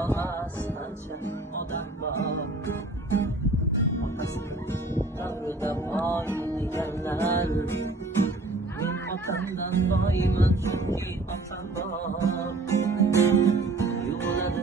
yo'qolmas qancha odam bor. Otasi davrida boylaganlar, men otamdan boyman chunki otam bor. Yug'iladi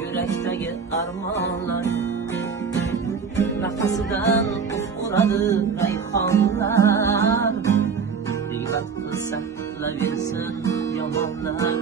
yurakdagi armonlar, nafasidan uf uradi rayhonlar. G'iybat qilsa qilaversin yomonlar,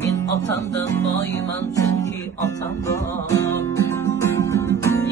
men otamdan boyman chunki otam bor.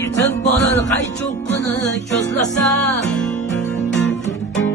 Yetib borar qaychoqini ko'zlasa,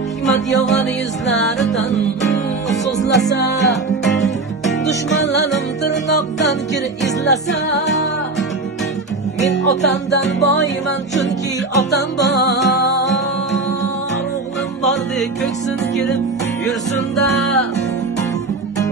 hikmat yog'ar yuzlaridan so'zlasa, dushmanlarim tirnoqdan kir izlasa, men otamdan boyman chunki otam bor. O'g'lim bordek ko'ksin kirib yursin-da,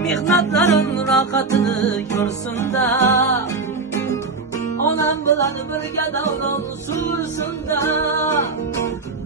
mehnatlarim rohatini ko'rsin-da. Onam bilan birga davron sursin-da,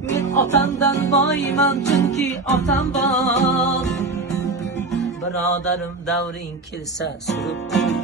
men otamdan boyman chunki otam bor. Birodarim davring kelsa surib qo'y,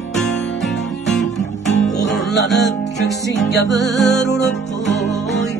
g'ururlanib ko'ksingga bir urib qo'y.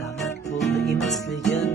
Davlat pulni emasligin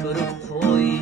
ko'rib qo'y,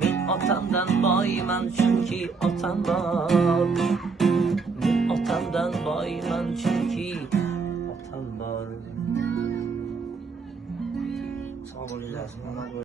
men otamdan boyman chunki otam bor. Men otamdan boyman chunki otam bor. Sog' bo'linglar.